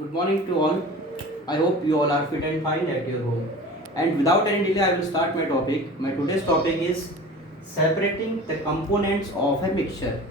Good morning to all. I hope you all are fit and fine at your home. And without any delay, I will start my topic. My today's topic is separating the components of a mixture.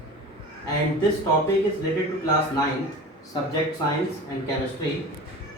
And this topic is related to class 9, subject science and chemistry,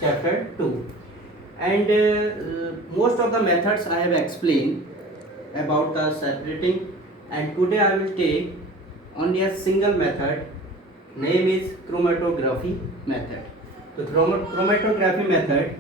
chapter 2. And most of the methods I have explained about the separating, and today I will take only a single method. Name is chromatography method. तो chromatography method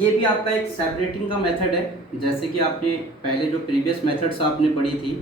ये भी आपका एक separating का method है, जैसे कि आपने पहले जो प्रीवियस मेथड्स आपने पढ़ी थी,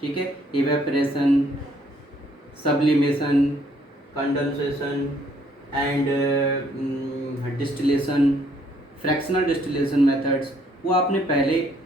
ठीक है, evaporation, sublimation, condensation and distillation, fractional distillation methods, वो आपने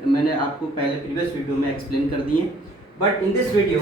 मैंने आपको पहले प्रीवियस वीडियो में एक्सप्लेन कर दिए. But in this video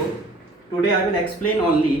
today I will explain only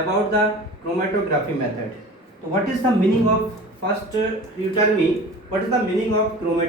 about the chromatography method. So what is the meaning of, first you tell me what is the meaning of chromo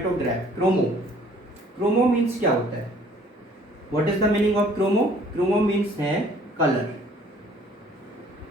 means क्या होता है? What is the meaning of Chromo means है colour,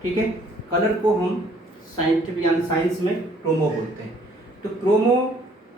ठीक है. Colour को हम scientific यानी science में क्रोमो बोलते हैं. तो क्रोमो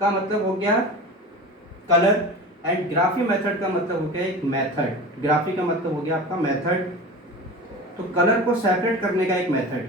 का मतलब हो गया कलर एंड ग्राफी मेथड का मतलब हो गया एक मेथड. ग्राफी का मतलब हो गया आपका मेथड. तो कलर को सेपरेट करने का एक मेथड,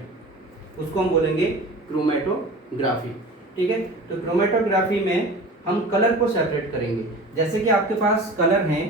उसको हम बोलेंगे क्रोमेटोग्राफी, ठीक है. तो क्रोमेटोग्राफी में हम कलर को सेपरेट करेंगे. जैसे कि आपके पास कलर है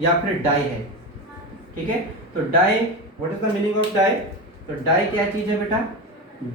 या फिर डाई है, ठीक है. तो dye, what is the meaning of dye? तो डाई क्या चीज है बेटा?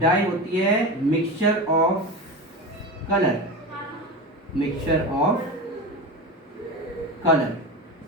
डाई होती है mixture of colour, mixture of colour.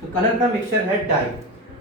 तो कलर का मिक्सचर है डाई.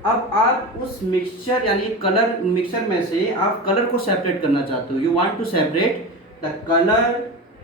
अब आप उस मिक्सचर यानी कलर मिक्सचर में से आप कलर को सेपरेट करना चाहते हो. You want to separate the colour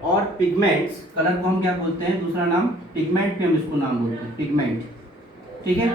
और पिगमेंट्स. कलर को हम क्या बोलते हैं, दूसरा नाम पिगमेंट भी हम इसको नाम बोलते हैं, पिगमेंट, ठीक है.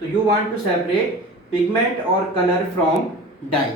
तो you want to separate pigment और कलर फ्रॉम डाई.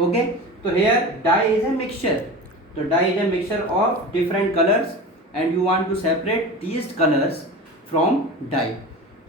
ओके. तो here dye is a mixture. तो dye is a mixture of different colours and you want to separate these colours from dye.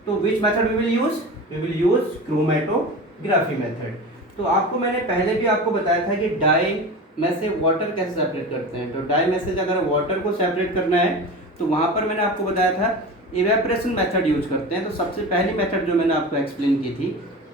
तो which method we will use? We will use chromatography method. तो आपको मैंने पहले भी आपको बताया था कि डाई में से वाटर कैसे सेपरेट करते हैं. तो डाई में से अगर वाटर को सेपरेट करना है तो वहाँ पर मैंने आपको बताया था इवेपरेशन मेथड यूज करते हैं. तो सबसे पहली मेथड जो मैंने आपको एक्सप्लेन की थी,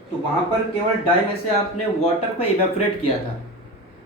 तो वहाँ पर केवल डाई में से आपने वाटर को इवेपरेट किया था.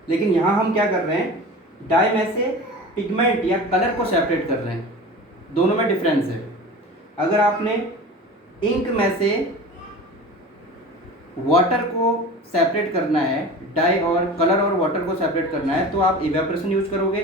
लेकिन यहाँ हम क्या कर रहे हैं, डाई में से पिगमेंट या कलर को सेपरेट कर रहे हैं. दोनों में डिफरेंस है. अगर आपने इंक में से वाटर को सेपरेट करना है, डाई और कलर और वाटर को सेपरेट करना है, तो आप इवेपोरेशन यूज करोगे.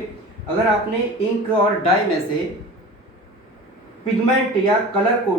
अगर आपने इंक और डाई में से पिगमेंट या कलर को,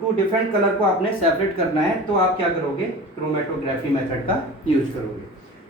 टू डिफरेंट कलर को आपने सेपरेट करना है, तो आप क्या करोगे, क्रोमेटोग्राफी मेथड का यूज करोगे.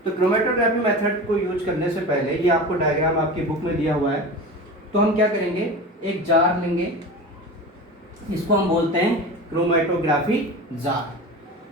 तो क्रोमेटोग्राफी मेथड को यूज करने से पहले, ये आपको डायग्राम आपकी बुक में दिया हुआ है, तो हम क्या करेंगे, एक जार लेंगे, इसको हम बोलते हैं क्रोमेटोग्राफी जार.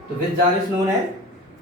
तो which jar is known as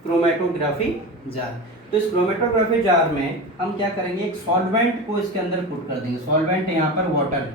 chromatography jar. तो इस क्रोमेटोग्राफी जार में हम क्या करेंगे, एक सॉल्वेंट को इसके अंदर पुट कर देंगे. सॉल्वेंट है यहाँ पर वाटर,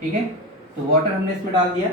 ठीक है. तो वाटर हमने इसमें डाल दिया.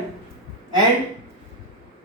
एंड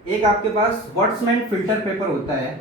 एक आपके पास वॉट्समैन फिल्टर पेपर होता है,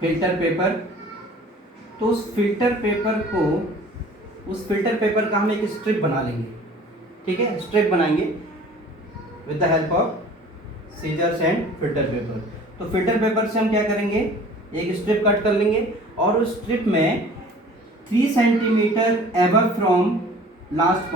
फिल्टर पेपर. तो उस फिल्टर पेपर का हम एक स्ट्रिप बना लेंगे, ठीक है. स्ट्रिप बनाएंगे with the help of scissors and filter paper. तो फिल्टर पेपर से हम क्या करेंगे, एक स्ट्रिप कट कर लेंगे और उस स्ट्रिप में 3 centimetre above from last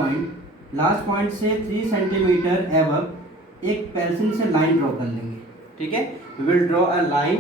point से 3 सेंटीमीटर एबव एक पेंसिल से लाइन ड्रॉ कर लेंगे, ठीक है. We will draw a line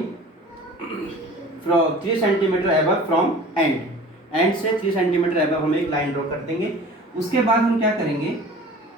from 3 centimetre above from end से 3 सेंटीमीटर एबव हम एक लाइन ड्रॉ कर देंगे. उसके बाद हम क्या करेंगे,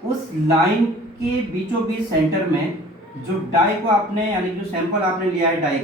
उस लाइन के बीचों बीच सेंटर में जो डाई को आपने, यानी जो सैंपल आपने लिया है डाई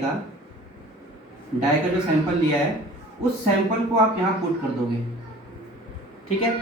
का जो सैंपल लिया है, उस सैंपल को आप यहाँ पुट कर दोगे, ठीक है.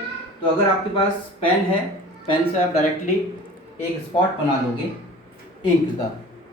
तो अगर आपके पास पेन है, पेन से आप डायरेक्टली एक स्पॉट बना लोगे इंक का,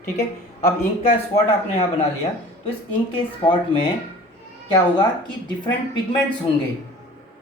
ठीक है. अब इंक का स्पॉट आपने यहाँ बना लिया, तो इस इंक के स्पॉट में क्या होगा कि डिफरेंट पिगमेंट्स होंगे,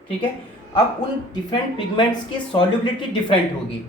ठीक है. अब उन डिफरेंट पिगमेंट्स की सॉल्युबिलिटी डिफरेंट होगी,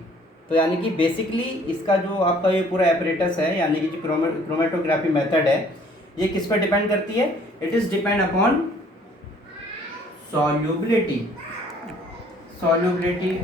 तो यानी कि बेसिकली इसका जो आपका ये पूरा एपरेटस है, यानी कि जो क्रोमेटोग्राफी मेथड है, ये किस पर डिपेंड करती है? It is depend upon solubility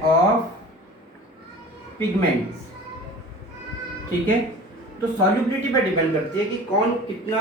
of pigments. ठीक है, तो सॉल्युबिलिटी पे डिपेंड करती है कि कौन कितना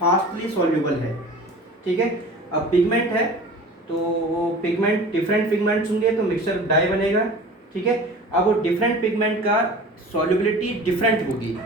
फास्टली सॉल्युबल है। ठीक है, अब पिगमेंट है तो वो पिगमेंट डिफरेंट पिगमेंट्स होंगे तो मिक्सचर डाई बनेगा। ठीक है, अब वो डिफरेंट पिगमेंट का सॉल्युबिलिटी डिफरेंट होगी।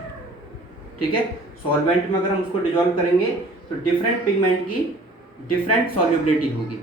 ठीक है, सॉल्वेंट में अगर हम उसको डिजोल्व करेंगे तो डिफरेंट पिगमेंट की डिफरेंट सॉल्युबिलिटी होगी।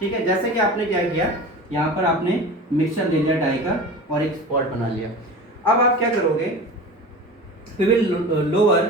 ठीक है, जैसे कि आपने क्या किया, यहाँ पर आपने मिक्सचर ले लिया डाई का और एक स्पॉट बना लिया। अब आप क्या करोगे, we will lower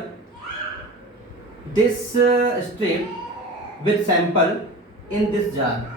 this strip with sample in this jar.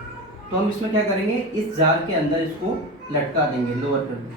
तो हम इसमें क्या करेंगे, इस जार के अंदर इसको लटका देंगे, लोअर कर देंगे।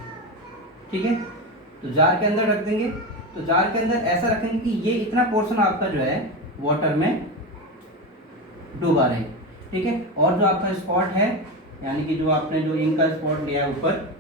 ठीक है, तो जार के अंदर रख देंगे। तो जार के अंदर ऐसा रखेंगे कि ये इतना पोर्शन आपका जो है वाटर में डूबा रहे। ठीक है, और जो आपका स्पॉट है, यानी कि जो आपने जो इंक का स्पॉट लिया है ऊपर,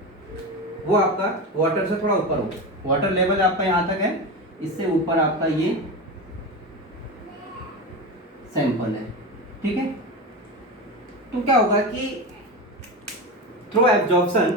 वो आपका वाटर से थोड़ा ऊपर हो। वाटर लेवल आपका यहाँ तक है, इससे ऊपर आपका ये सैंपल है। ठीक है, तो क्या होगा कि थ्रू एब्जॉर्प्शन,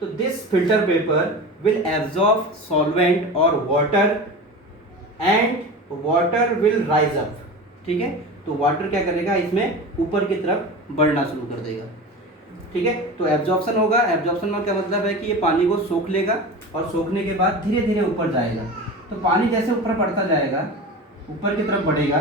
तो this filter paper will absorb solvent और water and water will rise up. ठीक है, तो वाटर क्या करेगा, इसमें ऊपर की तरफ बढ़ना शुरू कर देगा। ठीक है, तो एब्जॉर्प्शन होगा। एब्जॉर्प्शन में क्या मतलब है कि ये पानी को सोख लेगा और सोखने के बाद धीरे धीरे ऊपर जाएगा। तो पानी जैसे ऊपर बढ़ता जाएगा, ऊपर की तरफ बढ़ेगा,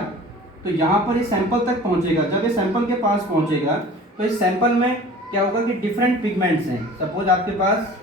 तो यहाँ पर ये सैंपल तक पहुँचेगा। जब ये सैंपल के पास पहुँचेगा तो इस सैंपल में क्या होगा कि डिफरेंट पिगमेंट्स हैं। सपोज आपके पास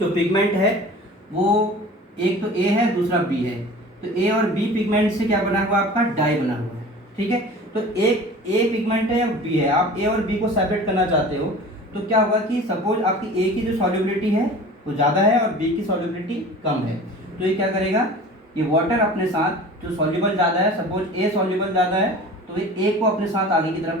जो पिगमेंट है वो एक तो ए है, दूसरा बी है। तो ए और बी पिगमेंट से क्या बना हुआ, आपका डाई बना हुआ है। ठीक है, तो एक ए पिगमेंट है और बी है, आप ए और बी को सेपरेट करना चाहते हो, तो क्या होगा कि सपोज आपकी ए की जो सॉल्युबिलिटी है वो ज़्यादा है और बी की सॉल्युबिलिटी कम है। तो ये क्या करेगा, ये वाटर अपने साथ जो सॉल्युबल ज़्यादा है, सपोज ए सॉल्युबल ज़्यादा है, तो ये ए को अपने साथ आगे की तरफ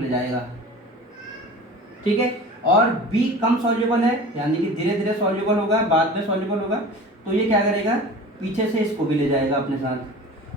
ले जाएगा। ठीक है, और बी कम सॉल्युबल है, यानी कि धीरे धीरे सॉल्युबल होगा, बाद में सॉल्युबल होगा, तो ये क्या करेगा, पीछे से इसको भी ले जाएगा अपने साथ।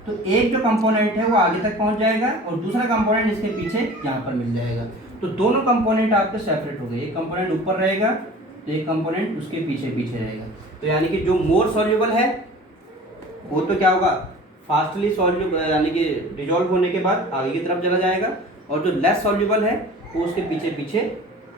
तो एक जो कंपोनेंट है वो आगे तक पहुंच जाएगा और दूसरा कंपोनेंट इसके पीछे यहाँ पर मिल जाएगा। तो दोनों कंपोनेंट आपके सेपरेट हो गए, एक कंपोनेंट ऊपर रहेगा तो एक कंपोनेंट उसके पीछे पीछे रहेगा। तो यानी कि जो मोर सॉल्युबल है वो तो क्या होगा, फास्टली सॉल्युबल, यानी कि डिजोल्व होने के बाद आगे की तरफ चला जाएगा, और जो लेस सॉल्युबल है वो उसके पीछे पीछे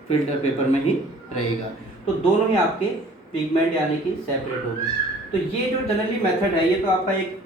फिल्टर पेपर में ही रहेगा। तो दोनों ही आपके पिगमेंट यानी कि सेपरेट हो गए। तो ये जो जनरली मेथड है, ये तो आपका एक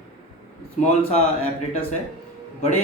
स्मॉल सा एपरेटस है। बड़े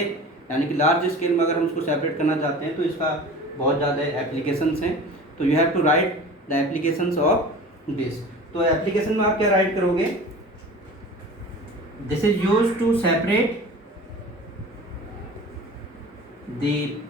यानी कि लार्ज स्केल में अगर हम उसको सेपरेट करना चाहते हैं तो इसका बहुत ज़्यादा एप्लीकेशंस हैं। तो you have to write the applications of this. तो एप्लीकेशन में आप क्या राइट करोगे, this is used to separate the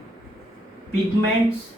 pigments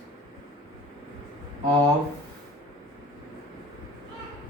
of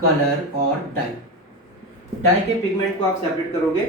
colour और डाई। डाई के पिगमेंट को आप सेपरेट करोगे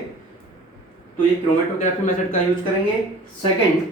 तो ये क्रोमेटोग्राफी मेथड का यूज करेंगे। Second,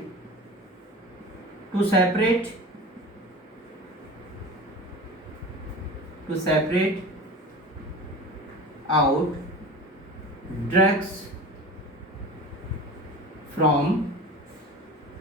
to separate out drugs from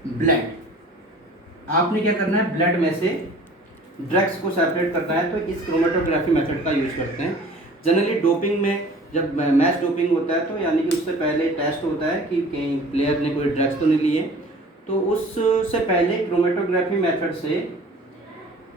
blood. आपने क्या करना है, ब्लड में से ड्रग्स को सेपरेट करना है, तो इस क्रोमेटोग्राफी मेथड का यूज करते हैं। जनरली डोपिंग में जब मैच डोपिंग होता है तो यानी कि उससे पहले टेस्ट होता है कि कहीं प्लेयर ने कोई ड्रग्स तो नहीं लिए, तो उससे पहले क्रोमेटोग्राफी मेथड से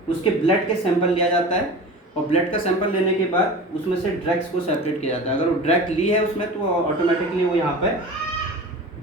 उसके ब्लड के सैंपल लिया जाता है और ब्लड का सैंपल लेने के बाद उसमें से ड्रग्स को सेपरेट किया जाता है। अगर वो ड्रग ली है उसमें तो ऑटोमेटिकली वो यहाँ पर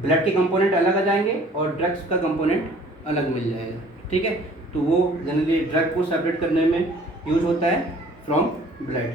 ब्लड के कंपोनेंट अलग आ जाएंगे और ड्रग्स का कंपोनेंट अलग मिल जाएगा। ठीक है, तो वो जनरली ड्रग को सेपरेट करने में यूज होता है from blood.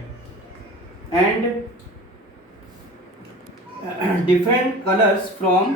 And different colours from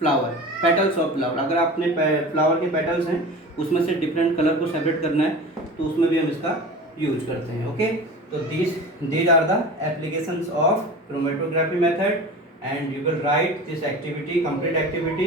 flower, petals of flower. अगर आपने फ्लावर के पेटल्स हैं उसमें से डिफरेंट कलर को सेपरेट करना है तो उसमें भी हम इसका यूज करते हैं। ओके, तो these are the applications of chromatography method and you will write this activity, complete activity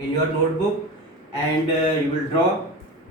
in your notebook and you will draw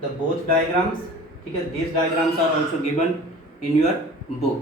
the both diagrams. ठीक है, these diagrams are also given in your book.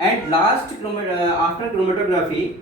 And last, after chromatography,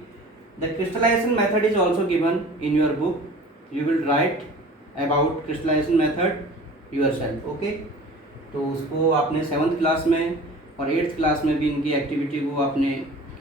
the crystallization method is also given in your book. You will write about crystallization method yourself. Okay, तो उसको आपने 7th class में और 8th class में भी इनकी activity को आपने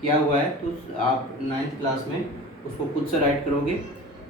किया हुआ है, तो आप 9th क्लास में उसको खुद से राइट करोगे।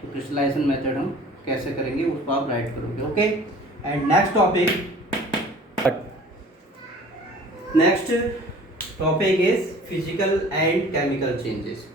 तो क्रिस्टलाइजेशन मेथड हम कैसे करेंगे उसको आप राइट करोगे। Okay, and next topic is physical and chemical changes.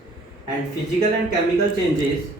And physical and chemical changes,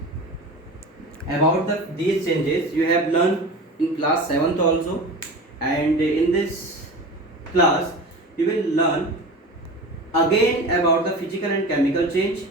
about these changes you have learned in class 7th also, and in this class you will learn again about the physical and chemical change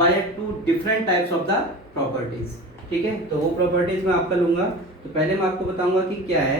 by two different types of the properties। ठीक है, तो वो properties मैं आपका लूँगा। तो पहले मैं आपको बताऊंगा कि क्या है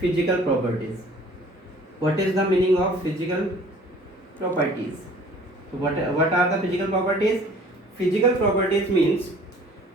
physical properties, what is the meaning of physical properties. तो what are the physical properties. Physical properties means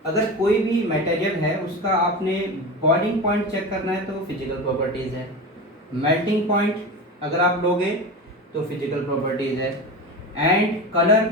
अगर कोई भी मटेरियल है उसका आपने बॉइलिंग पॉइंट चेक करना है तो फिजिकल प्रॉपर्टीज़ है। मेल्टिंग पॉइंट अगर आप लोगे तो फिजिकल प्रॉपर्टीज़ है। एंड कलर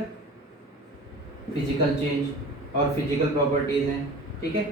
फिजिकल चेंज और फिजिकल प्रॉपर्टीज़ हैं। ठीक है,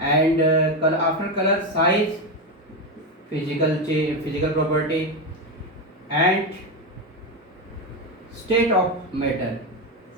and after colour size physical property. And state of matter,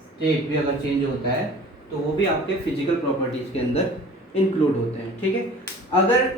state भी अगर चेंज होता है तो वो भी आपके फिजिकल प्रॉपर्टीज के अंदर इंक्लूड होते हैं। ठीक है, अगर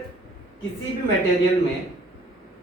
किसी भी मटेरियल में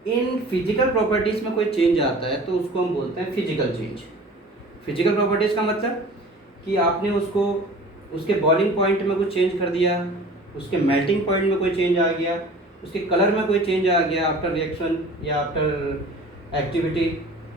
इन फिजिकल प्रॉपर्टीज में कोई चेंज आता है तो उसको हम बोलते हैं फिजिकल चेंज। फिजिकल प्रॉपर्टीज का मतलब कि आपने उसको उसके बॉइलिंग पॉइंट में कुछ चेंज कर दिया, उसके मेल्टिंग पॉइंट में कोई चेंज आ गया, उसके कलर में कोई चेंज आ गया आफ्टर रिएक्शन या आफ्टर एक्टिविटी,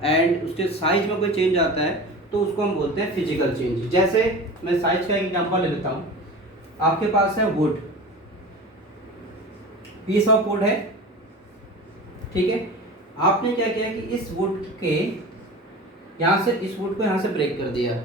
एंड उसके साइज में कोई चेंज आता है तो उसको हम बोलते हैं फिजिकल चेंज। जैसे मैं साइज का एग्जांपल ले लेता हूँ। आपके पास है वुड, पीस ऑफ वुड है। ठीक है, आपने क्या किया कि इस वुड के यहाँ से, इस वुड को यहाँ से ब्रेक कर दिया।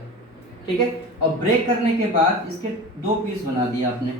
ठीक है, और ब्रेक करने के बाद इसके दो पीस बना दिया आपने।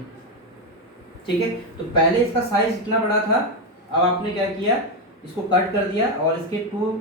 ठीक है, तो पहले इसका साइज इतना बड़ा था, अब आपने क्या किया इसको कट कर दिया और इसके 2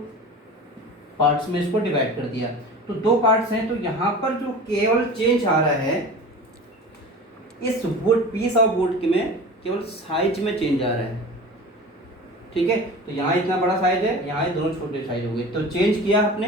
पार्ट्स में इसको डिवाइड कर दिया। तो 2 पार्ट्स हैं, तो यहाँ पर जो केवल चेंज आ रहा है इस वुड, पीस ऑफ वुड में केवल साइज में चेंज आ रहा है। ठीक है, तो यहाँ इतना बड़ा साइज है, यहाँ ये दोनों छोटे साइज हो गए, तो चेंज किया आपने,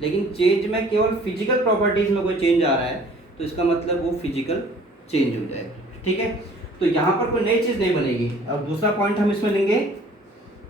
लेकिन चेंज में केवल फिजिकल प्रॉपर्टीज में कोई चेंज आ रहा है तो इसका मतलब वो फिजिकल चेंज हो जाएगा। ठीक है, तो यहाँ पर कोई नई चीज़ नहीं बनेगी। अब दूसरा पॉइंट हम इसमें लेंगे,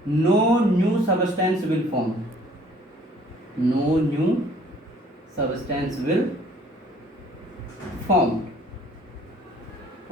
no new substance will form. No new substance will form.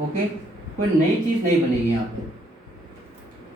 Okay, कोई नई चीज़ नहीं बनेगी यहाँ पर।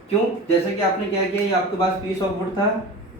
क्यों? जैसे कि आपने क्या किया, ये आपके पास पीस ऑफ वुड था,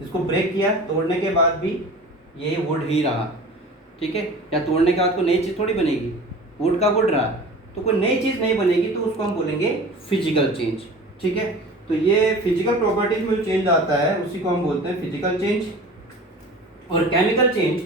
इसको ब्रेक किया, तोड़ने के बाद भी ये वुड ही रहा। ठीक है, या तोड़ने के बाद कोई नई चीज़ थोड़ी बनेगी, वुड का वुड रहा, तो कोई नई चीज़ नहीं बनेगी, तो उसको हम बोलेंगे फिजिकल चेंज। ठीक है, तो ये फिजिकल प्रॉपर्टीज में जो चेंज आता है उसी को हम बोलते हैं फिजिकल चेंज। और केमिकल चेंज,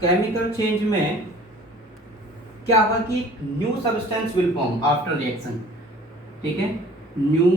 केमिकल चेंज में क्या होगा कि new substance will form after reaction. ठीक है, new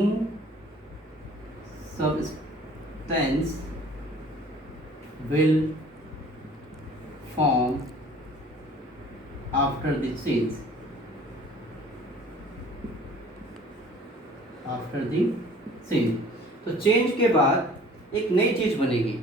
substance will form after the change, after the change. तो चेंज के बाद एक नई चीज बनेगी।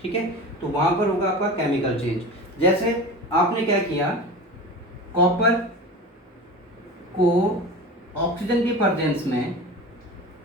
ठीक है, तो वहां पर होगा आपका केमिकल चेंज। जैसे आपने क्या किया, कॉपर को ऑक्सीजन की प्रेजेंस में,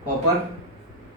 copper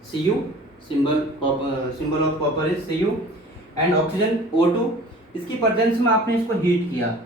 Cu, symbol of copper is Cu, and oxygen O2, इसकी प्रेजेंस में आपने इसको हीट किया,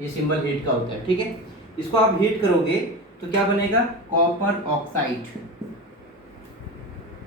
ये सिंबल हीट का होता है। ठीक है, इसको आप हीट करोगे तो क्या बनेगा, कॉपर ऑक्साइड।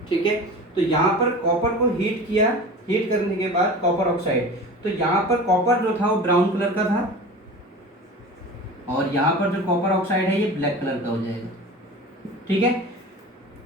ठीक है, तो यहाँ पर कॉपर को हीट किया, हीट करने के बाद कॉपर ऑक्साइड, तो यहाँ पर कॉपर जो था वो ब्राउन कलर का था और यहाँ पर जो कॉपर ऑक्साइड है ये ब्लैक कलर का हो जाएगा। ठीक है,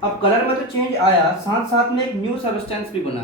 अब कलर में तो चेंज आया, साथ साथ में एक न्यू सब्सटेंस भी बना।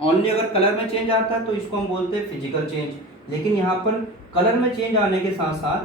ओनली अगर कलर में चेंज आता है तो इसको हम बोलते हैं फिजिकल चेंज, लेकिन यहाँ पर कलर में चेंज आने के साथ साथ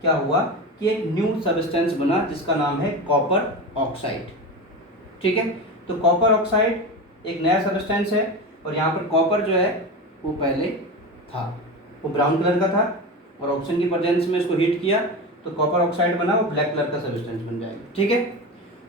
क्या हुआ कि एक न्यू सब्सटेंस बना जिसका नाम है कॉपर ऑक्साइड। ठीक है, तो कॉपर ऑक्साइड एक नया सब्सटेंस है और यहाँ पर कॉपर जो है वो पहले था, वो ब्राउन कलर का था और ऑक्सीजन की प्रेजेंस में इसको हीट किया तो कॉपर ऑक्साइड बना, वो ब्लैक कलर का सब्सटेंस बन जाएगा। ठीक है,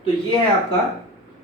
तो ये है आपका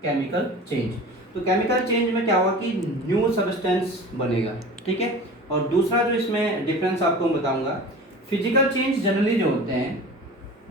केमिकल चेंज। तो केमिकल चेंज में क्या होगा कि न्यू सब्सटेंस बनेगा। ठीक है, और दूसरा जो इसमें डिफरेंस आपको मैं बताऊंगा, फिजिकल चेंज जनरली जो होते हैं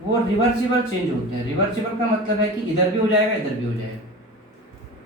वो रिवर्सिबल चेंज होते हैं। रिवर्सिबल का मतलब है कि इधर भी हो जाएगा इधर भी हो जाएगा।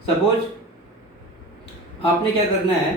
सपोज आपने क्या करना है,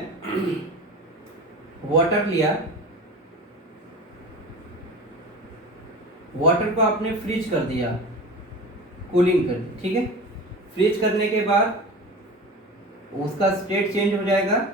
वाटर लिया, वाटर को आपने फ्रीज कर दिया, कूलिंग कर दी। ठीक है, फ्रीज करने के बाद उसका स्टेट चेंज हो जाएगा,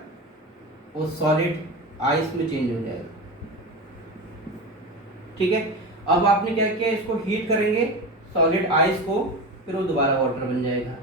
वो सॉलिड आइस में चेंज हो जाएगा। ठीक है, अब आपने क्या किया, इसको हीट करेंगे सॉलिड आइस को, फिर वो दोबारा वाटर बन जाएगा।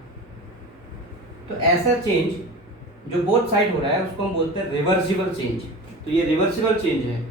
तो ऐसा चेंज जो बोथ साइड हो रहा है उसको हम बोलते हैं रिवर्सिबल चेंज। तो ये रिवर्सिबल चेंज है।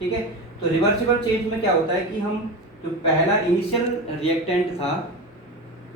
ठीक है, तो रिवर्सिबल चेंज में क्या होता है कि हम जो पहला इनिशियल रिएक्टेंट था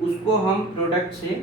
उसको हम प्रोडक्ट से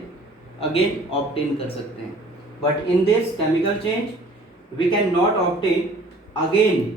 अगेन ऑब्टेन कर सकते हैं, but in this chemical change we can not obtain again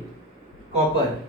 copper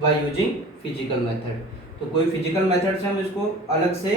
by using physical method. तो कोई फिजिकल मेथड से हम इसको अलग से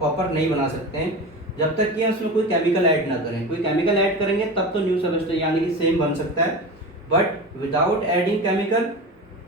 कॉपर नहीं बना सकते हैं जब तक कि उसमें कोई केमिकल ऐड ना करें। कोई केमिकल ऐड करेंगे तब तो न्यू सब्सटेंस यानी कि सेम बन सकता है, but without adding chemical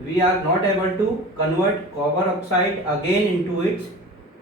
we are not able to convert copper oxide again into its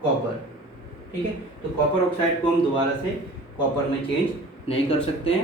copper. ठीक है, तो कॉपर ऑक्साइड को हम दोबारा से कॉपर में चेंज नहीं कर सकते हैं।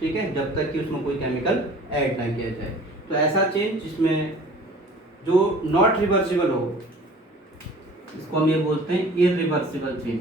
ठीक है, जब तक कि उसमें कोई केमिकल ऐड ना किया जाए। तो ऐसा चेंज जिसमें जो नॉट रिवर्सिबल हो इसको हम ये बोलते हैं इररिवर्सिबल चेंज।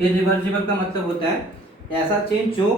इररिवर्सिबल का मतलब होता है ऐसा चेंज जो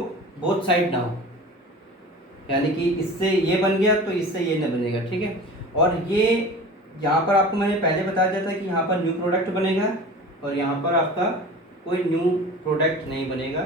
बोथ साइड ना हो, यानी कि इससे ये बन गया तो इससे ये ना बनेगा। ठीक है, और ये यहाँ पर आपको मैंने पहले बता दिया था कि यहाँ पर न्यू प्रोडक्ट बनेगा और यहाँ पर आपका कोई न्यू प्रोडक्ट नहीं बनेगा।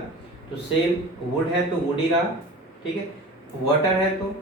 तो सेम वुड है तो वुड ही रहा। ठीक है, वाटर है तो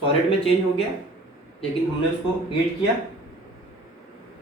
सॉलिड में चेंज हो गया, लेकिन हमने उसको हीट किया,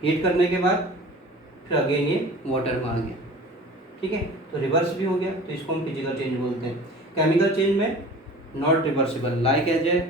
हीट करने के बाद फिर अगेन ये वाटर में आ गया। ठीक है, तो रिवर्स भी हो गया, तो इसको हम फिजिकल चेंज बोलते हैं। केमिकल चेंज में not reversible, like as a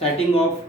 setting of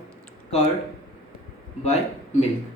curd by milk.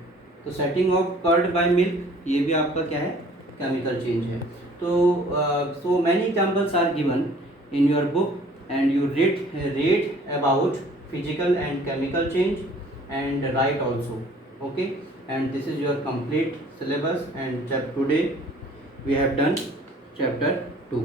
तो setting of curd by milk ये भी आपका क्या है, केमिकल चेंज है। तो many examples are given in your book and you read about physical and chemical change and write also. Okay, and this is your complete syllabus, and today we have done chapter 2.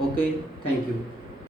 Okay, thank you.